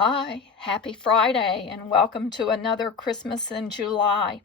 Hi, happy Friday, and welcome to another Christmas in July.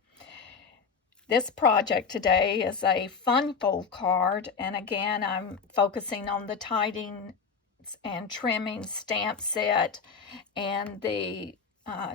This project today is a fun fold card, and again, I'm focusing on the Tidings and Trimmings stamp set and the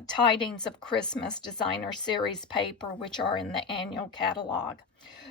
Tidings of Christmas Designer Series paper, which are in the annual catalog.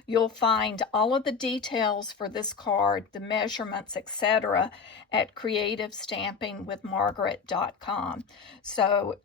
You'll find all of the details for this card, the measurements, etc. at creativestampingwithmargaret.com. So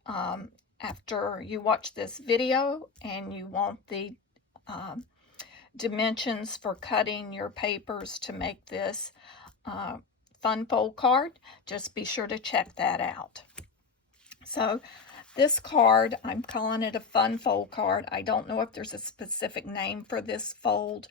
after you watch this video and you want the dimensions for cutting your papers to make this fun fold card, just be sure to check that out. So this card, I'm calling it a fun fold card. I don't know if there's a specific name for this fold,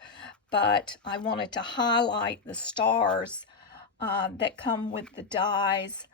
but I wanted to highlight the stars that come with the dies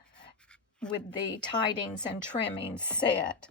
with the Tidings and Trimmings set.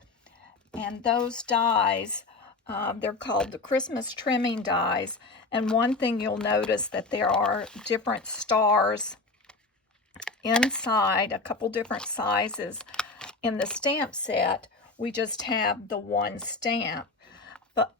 And those dies, they're called the Christmas trimming dies. And one thing you'll notice that there are different stars inside, a couple different sizes. In the stamp set, we just have the one stamp, but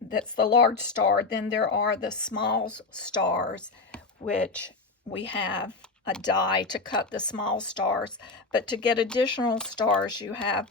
that's the large star. Then there are the small stars, which we have a die to cut the small stars. But to get additional stars, you have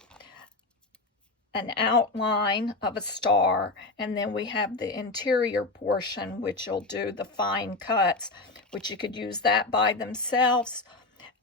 an outline of a star, and then we have the interior portion, which will do the fine cuts, which you could use that by themselves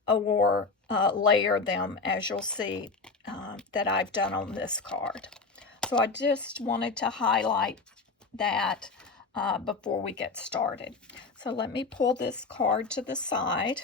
or layer them, as you'll see that I've done on this card. So I just wanted to highlight that before we get started. So let me pull this card to the side.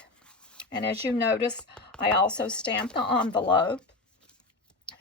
And as you notice, I also stamped the envelope.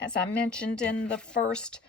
As I mentioned in the first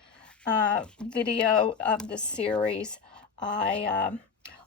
video of the series, I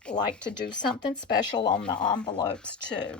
like to do something special on the envelopes too.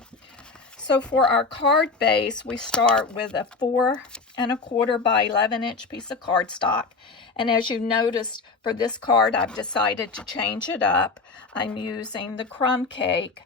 So for our card base, we start with a 4 1/4 by 11 inch piece of cardstock. And as you noticed, for this card, I've decided to change it up. I'm using the crumb cake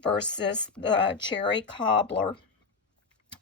versus the cherry cobbler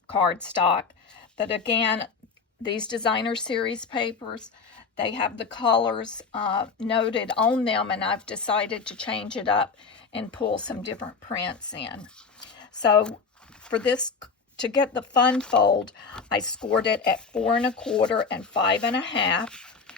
cardstock. But again, these designer series papers, they have the colors noted on them, and I've decided to change it up and pull some different prints in. So for this, to get the fun fold, I scored it at 4 1/4 and 5 1/2,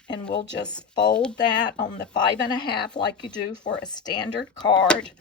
and we'll just fold that on the 5 1/2 like you do for a standard card.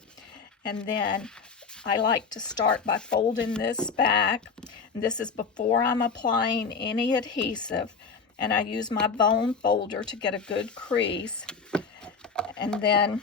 And then I like to start by folding this back. And this is before I'm applying any adhesive, and I use my bone folder to get a good crease. And then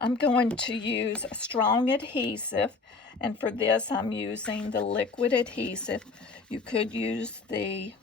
I'm going to use a strong adhesive, and for this I'm using the liquid adhesive. You could use the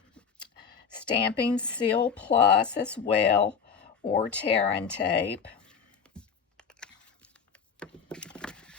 Stamping Seal Plus as well, or tear and tape.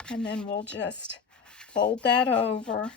And then we'll just fold that over.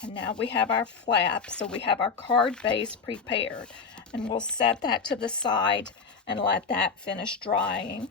And now we have our flap, so we have our card base prepared. And we'll set that to the side and let that finish drying.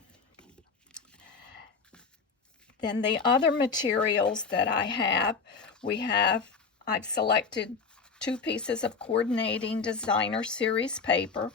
Then the other materials that I have, I've selected 2 pieces of coordinating designer series paper.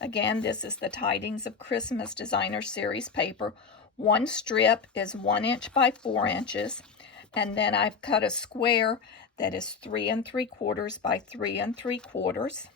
Again, this is the Tidings of Christmas Designer Series paper. One strip is 1 inch by 4 inches, and then I've cut a square that is 3 3/4 by 3 3/4.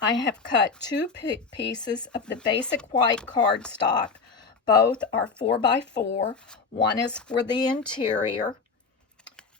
I have cut 2 pieces of the basic white cardstock. Both are 4 by 4. One is for the interior.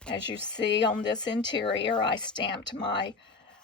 As you see on this interior, I stamped my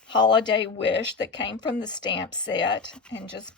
holiday wish that came from the stamp set and just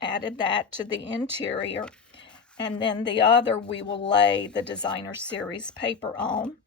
added that to the interior. And then the other, we will lay the designer series paper on.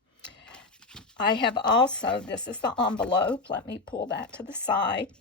I have also, this is the envelope. Let me pull that to the side.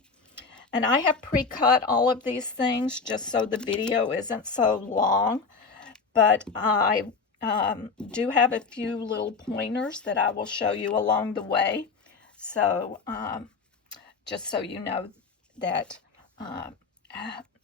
And I have pre-cut all of these things just so the video isn't so long. But I do have a few little pointers that I will show you along the way. So just so you know that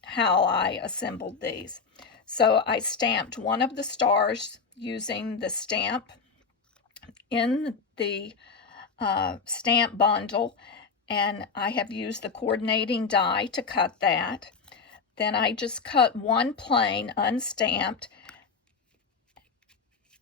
how I assembled these. So I stamped one of the stars using the stamp in the stamp bundle, and I have used the coordinating die to cut that. Then I just cut one plain unstamped,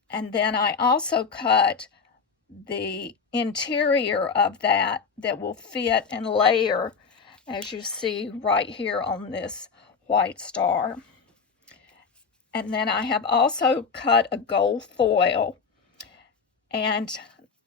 and then I also cut the interior of that will fit and layer, as you see right here on this white star. And then I have also cut a gold foil, and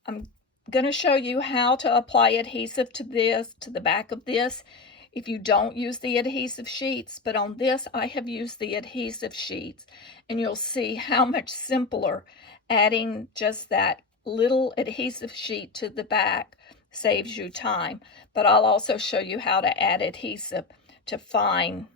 I'm going to show you how to apply adhesive to this, to the back of this, if you don't use the adhesive sheets. But on this, I have used the adhesive sheets, and you'll see how much simpler adding just that little adhesive sheet to the back saves you time. But I'll also show you how to add adhesive to fine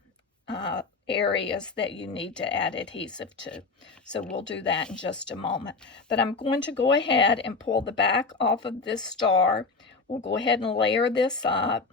areas that you need to add adhesive to. So we'll do that in just a moment. But I'm going to go ahead and pull the back off of this star. We'll go ahead and layer this up.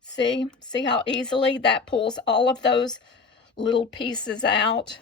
See how easily that pulls all of those little pieces out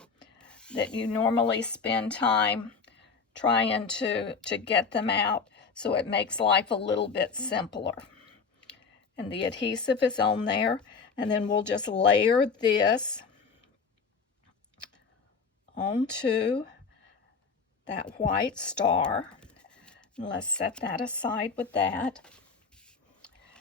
that you normally spend time trying to get them out. So it makes life a little bit simpler. And the adhesive is on there. And then we'll just layer this onto that white star. And let's set that aside with that.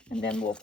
And then we'll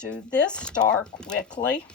do this star quickly.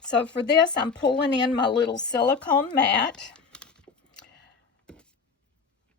So for this, I'm pulling in my little silicone mat.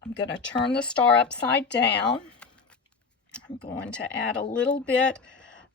I'm going to turn the star upside down. I'm going to add a little bit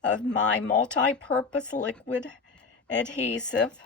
of my multi-purpose liquid adhesive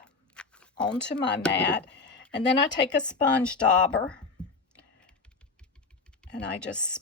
onto my mat, and then I take a sponge dauber and I just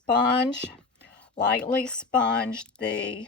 lightly sponge the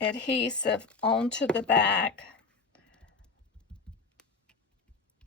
adhesive onto the back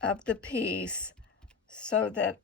of the piece so that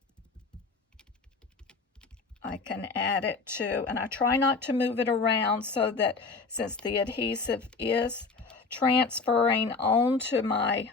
I can add it to, and I try not to move it around so that since the adhesive is transferring onto my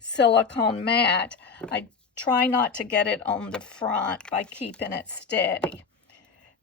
silicone mat, I try not to get it on the front by keeping it steady.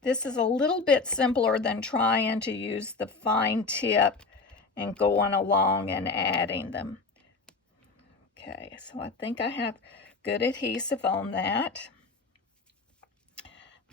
This is a little bit simpler than trying to use the fine tip and going along and adding them. Okay, so I think I have good adhesive on that.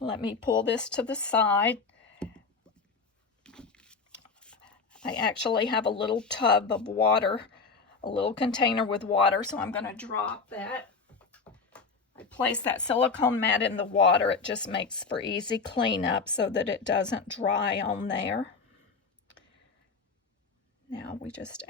Let me pull this to the side. I actually have a little tub of water, a little container with water, so I'm going to drop that. I place that silicone mat in the water. It just makes for easy cleanup so that it doesn't dry on there. Now we just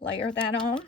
layer that on.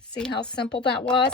See how simple that was?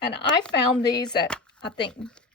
And I found these at, I think,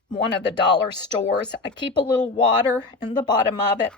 one of the dollar stores. I keep a little water in the bottom of it,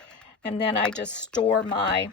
and then I just store my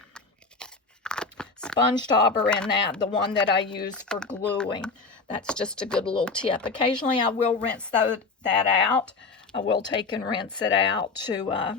sponge dauber in that, the one that I use for gluing. That's just a good little tip. Occasionally I will rinse that out. I will take and rinse it out to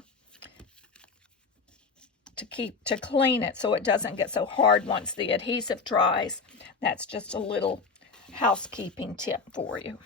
clean it so it doesn't get so hard once the adhesive dries. That's just a little housekeeping tip for you.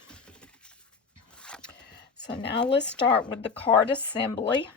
So now let's start with the card assembly.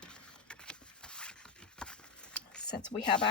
Since we have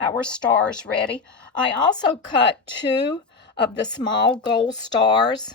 our stars ready, I also cut 2 of the small gold stars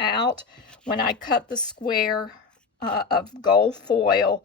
out when I cut the square of gold foil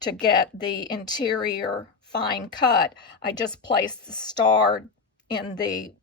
to get the interior fine cut. I just placed the star in the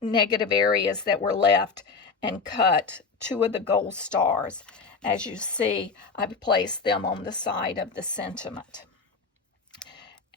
negative areas that were left and cut 2 of the gold stars. As you see, I've placed them on the side of the sentiment.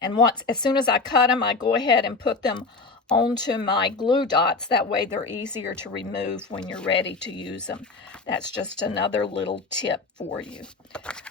And as soon as I cut them, I go ahead and put them onto my glue dots. That way they're easier to remove when you're ready to use them. That's just another little tip for you.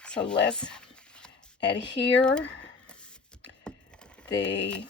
So let's adhere the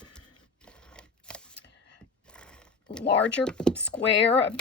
larger square of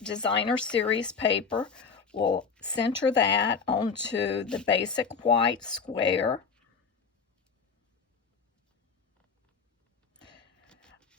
designer series paper. We'll center that onto the basic white square.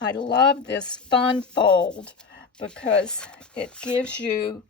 I love this fun fold because it gives you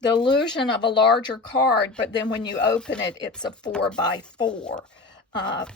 the illusion of a larger card, but then when you open it, it's a 4x4,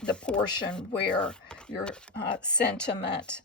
the portion where your sentiment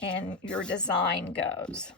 and your design goes.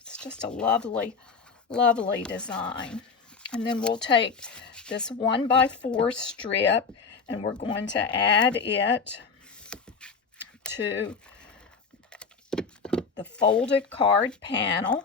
It's just a lovely, lovely design. And then we'll take this 1x4 strip and we're going to add it to the folded card panel.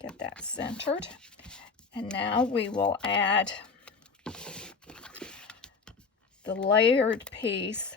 Get that centered. And now we will add the layered piece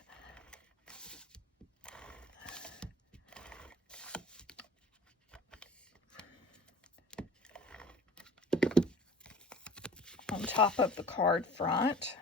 on top of the card front.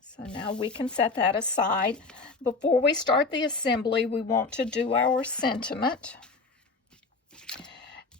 So now we can set that aside. Before we start the assembly, we want to do our sentiment.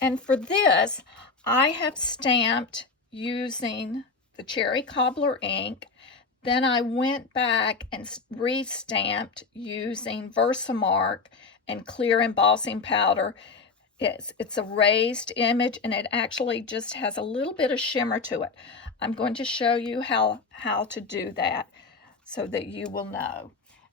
And for this, I have stamped using the Cherry Cobbler ink. Then I went back and re-stamped using Versamark and clear embossing powder. It's a raised image, and it actually just has a little bit of shimmer to it. I'm going to show you how to do that so that you will know.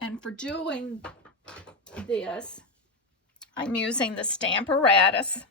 And for doing this, I'm using the Stamparatus.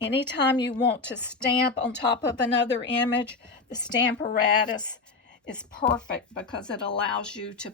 Anytime you want to stamp on top of another image, the Stamparatus is perfect because it allows you to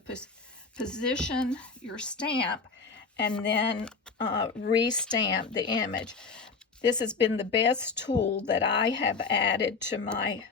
position your stamp and then re-stamp the image. This has been the best tool that I have added to my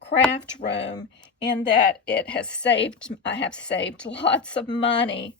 craft room, in that it has I have saved lots of money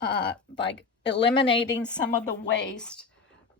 by eliminating some of the waste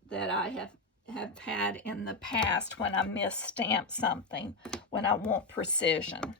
that I have had in the past when I misstamp something, when I want precision.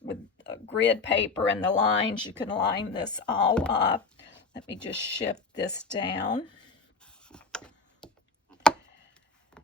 With grid paper and the lines, you can line this all up. Let me just shift this down.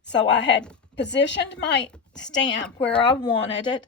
So I had positioned my stamp where I wanted it,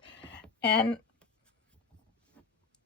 and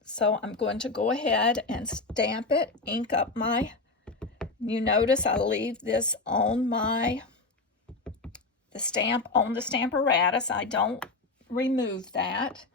so I'm going to go ahead and stamp it, ink up my, you notice I leave this on the stamp on the Stamparatus. I don't remove that.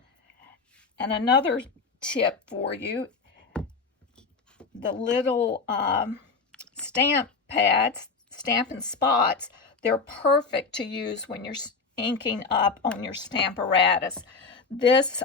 And another tip for you, the little stamp pads, Stampin' Spots, they're perfect to use when you're inking up on your Stamparatus. This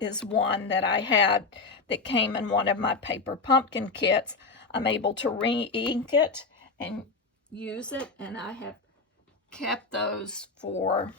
is one that I had that came in one of my paper pumpkin kits. I'm able to re-ink it and use it, and I have kept those for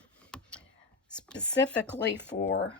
specifically for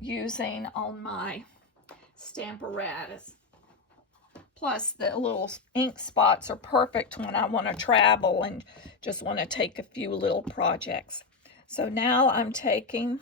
using on my Stamparatus. Plus, the little ink spots are perfect when I want to travel and just want to take a few little projects. So now I'm taking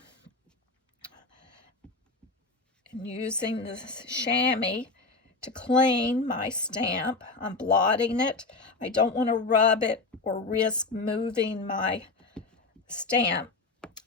and using this chamois to clean my stamp. I'm blotting it. I don't want to rub it or risk moving my stamp.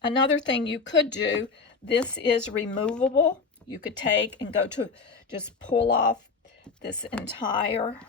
Another thing you could do, this is removable. You could take and go to just pull off this entire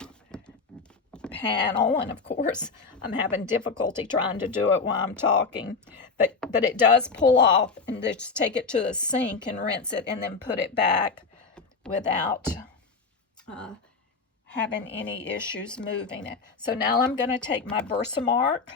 panel, and of course I'm having difficulty trying to do it while I'm talking, but it does pull off, and just take it to the sink and rinse it and then put it back without having any issues moving it. So now I'm going to take my Versamark.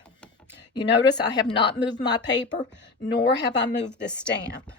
You notice I have not moved my paper, nor have I moved the stamp.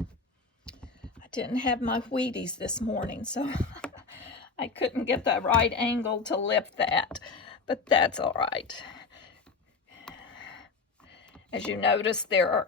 I didn't have my Wheaties this morning, so I couldn't get the right angle to lift that, but that's all right. As you notice, there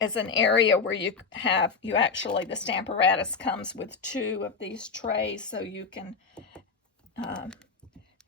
is an area where the Stamparatus comes with 2 of these trays, so you can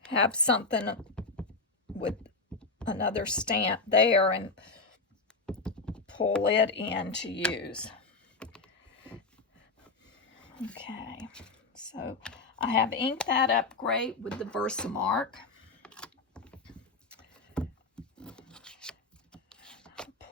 have something with another stamp there and pull it in to use. Okay, so I have inked that up great with the Versamark.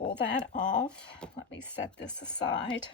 pull that off. Let me set this aside.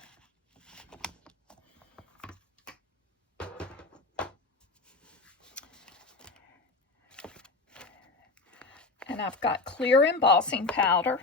And I've got clear embossing powder.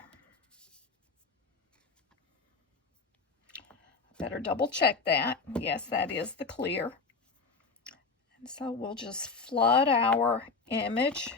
Better double check that. Yes, that is the clear. And so we'll just flood our image.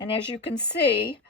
And as you can see,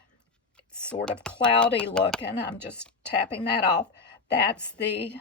it's sort of cloudy looking. I'm just tapping that off. That's the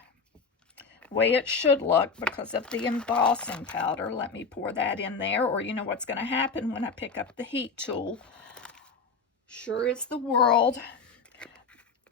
way it should look because of the embossing powder. Let me pour that in there, or you know what's going to happen when I pick up the heat tool. Sure as the world,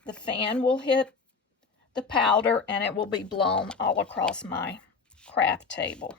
the fan will hit the powder and it will be blown all across my craft table.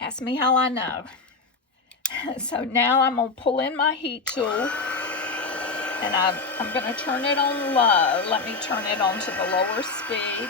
Ask me how I know. So now I'm going to pull in my heat tool and I'm going to turn it on low. Let me turn it on to the lower speed.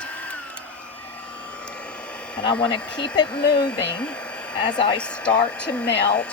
And I want to keep it moving as I start to melt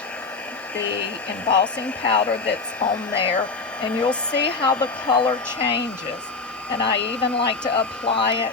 the embossing powder that's on there. And you'll see how the color changes. And I even like to apply it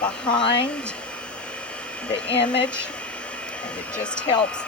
behind the image. And it just helps.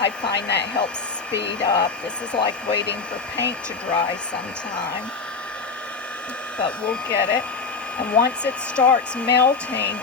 I find that helps speed up. This is like waiting for paint to dry sometime. But we'll get it. And once it starts melting,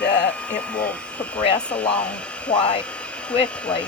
it will progress along quite quickly.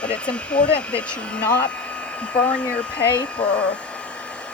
But it's important that you not burn your paper,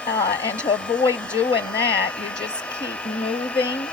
and to avoid doing that, you just keep moving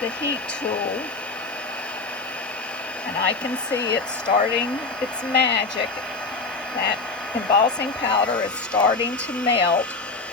the heat tool. And I can see it starting its magic. That embossing powder is starting to melt.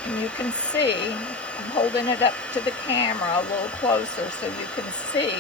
And you can see, I'm holding it up to the camera a little closer so you can see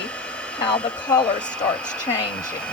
how the color starts changing.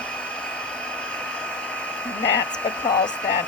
And that's because that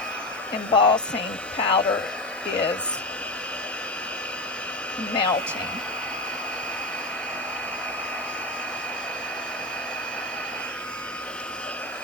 embossing powder is melting.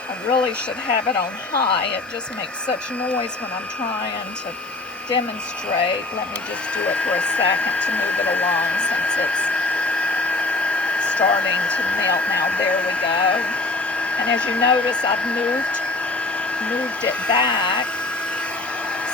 I really should have it on high. It just makes such noise when I'm trying to demonstrate. Let me just do it for a second to move it along since it's starting to melt now. There we go. And as you notice, I've moved it back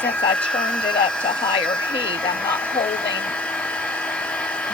since I turned it up to higher heat. I'm not holding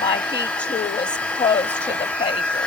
my heat tool as close to the paper.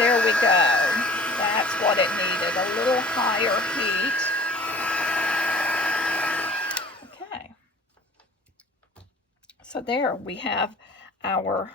There we go. That's what it needed, a little higher heat. Okay. So there we have our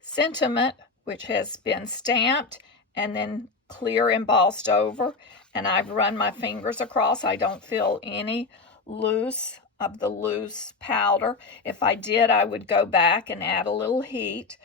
sentiment, which has been stamped and then clear embossed over. And I've run my fingers across. I don't feel any loose of the loose powder. If I did, I would go back and add a little heat.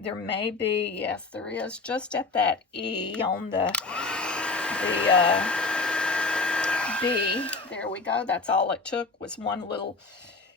There may be, yes, there is, just at that E on the B. There we go. That's all it took, was one little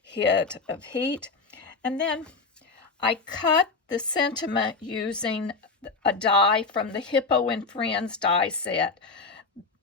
hit of heat. And then I cut the sentiment using a die from the Hippo and Friends die set.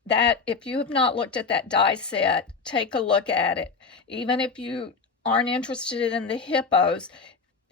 That, if you have not looked at that die set, take a look at it. Even if you aren't interested in the hippos,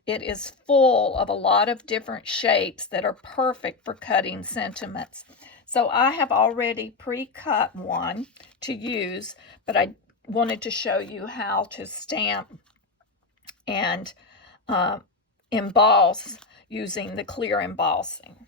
it is full of a lot of different shapes that are perfect for cutting sentiments. So I have already pre-cut one to use, but I wanted to show you how to stamp and emboss using the clear embossing.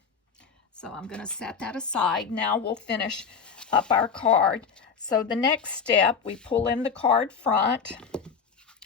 So I'm going to set that aside. Now we'll finish up our card. So the next step, we pull in the card front.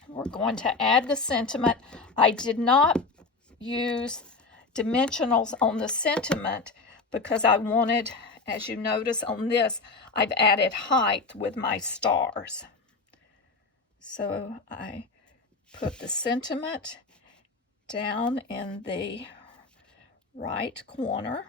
We're going to add the sentiment. I did not use dimensionals on the sentiment because I wanted, as you notice on this, I've added height with my stars. So I put the sentiment down in the right corner.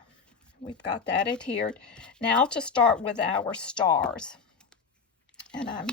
We've got that adhered. Now to start with our stars. And I'm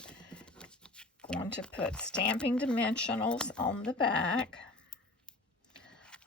going to put stamping dimensionals on the back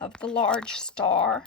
of the large star.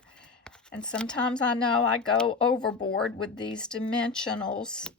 And sometimes I know I go overboard with these dimensionals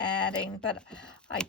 adding, but I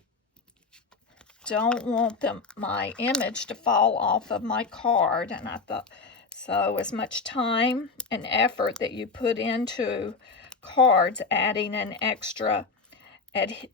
don't want my image to fall off of my card. And I thought, so as much time and effort that you put into cards, adding an extra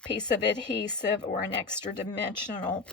piece of adhesive or an extra dimensional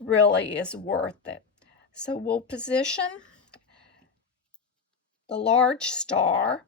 really is worth it. So we'll position the large star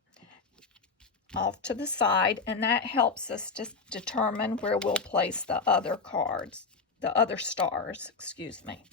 off to the side, and that helps us to determine where we'll place the other cards, the other stars, excuse me.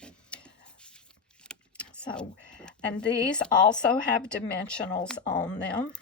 So, and these also have dimensionals on them.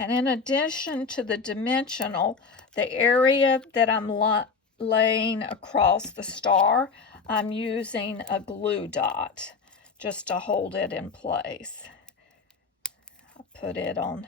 And in addition to the dimensional, the area that I'm laying across the star, I'm using a glue dot just to hold it in place. I put it on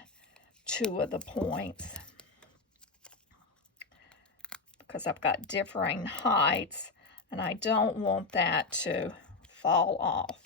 2 of the points because I've got differing heights and I don't want that to fall off.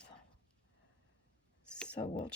So we'll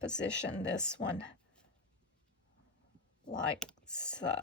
position this one like so.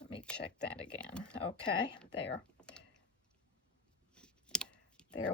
Let me check that again. Okay, there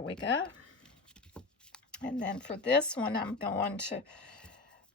we go. And then for this one, I'm going to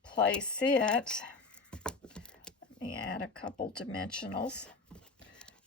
place it. Let me add a couple dimensionals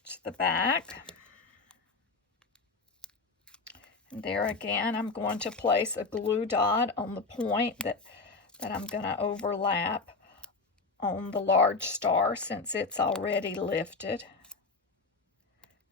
to the back. And there again, I'm going to place a glue dot on the point that I'm going to overlap on the large star since it's already lifted.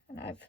And I've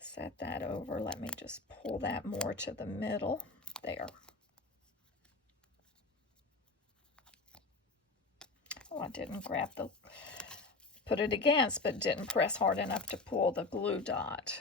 set that over. Let me just pull that more to the middle. There. Oh, I didn't put it against, but didn't press hard enough to pull the glue dot.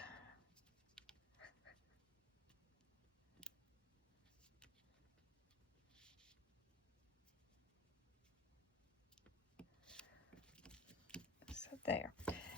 So there.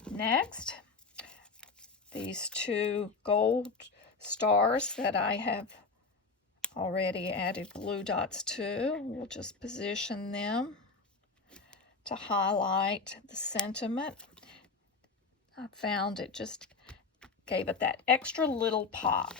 Next, these 2 gold stars that I have already added glue dots to, we'll just position them to highlight the sentiment. I found it just gave it that extra little pop.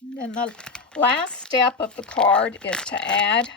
And then the last step of the card is to add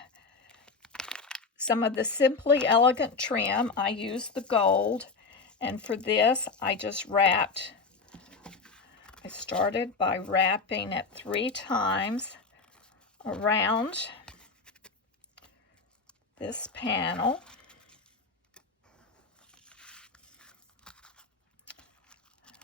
some of the Simply Elegant trim. I used the gold, and for this I started by wrapping it 3 times around this panel.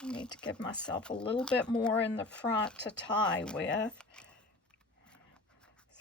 I need to give myself a little bit more in the front to tie with.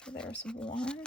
So there's 1,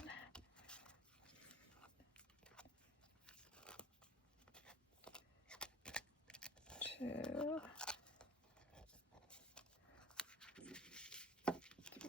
2,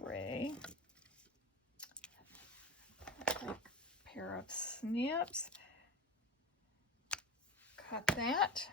3. Take a pair of snips. Cut that.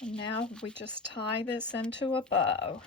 And now we just tie this into a bow.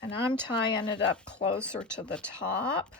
And I'm tying it up closer to the top.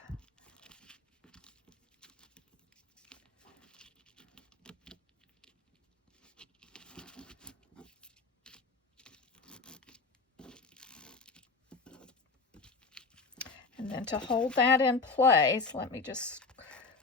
And then to hold that in place, let me just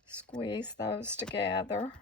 squeeze those together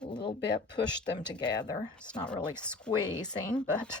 a little bit, push them together. It's not really squeezing, but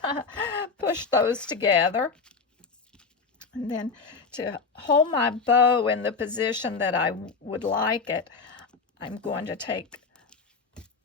push those together. And then to hold my bow in the position that I would like it, I'm going to take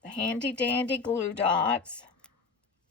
the handy dandy glue dots,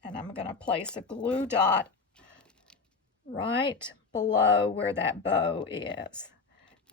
and I'm going to place a glue dot right below where that bow is.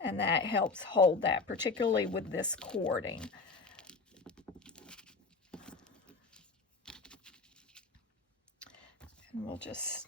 And that helps hold that, particularly with this cording. And we'll just,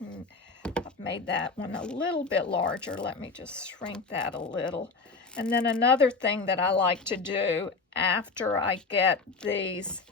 I've made that one a little bit larger. Let me just shrink that a little. And then another thing that I like to do after I get these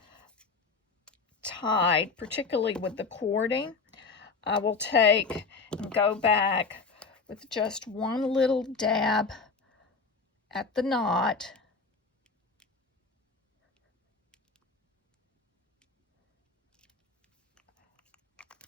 tied, particularly with the cording, I will take and go back with just one little dab at the knot.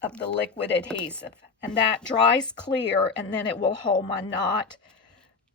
Of the liquid adhesive, and that dries clear, and then it will hold my knot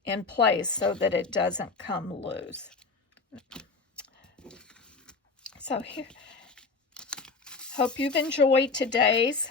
in place so that it doesn't come loose. So here, hope you've enjoyed today's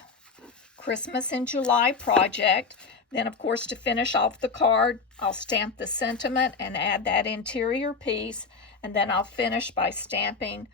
Christmas in July project. Then, of course, to finish off the card, I'll stamp the sentiment and add that interior piece, and then I'll finish by stamping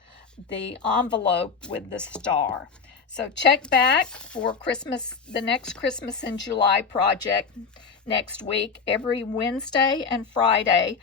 the envelope with the star. So check back for the next Christmas in July project next week. Every Wednesday and Friday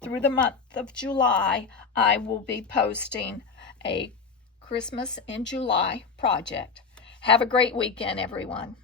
through the month of July, I will be posting a Christmas in July project. Have a great weekend, everyone.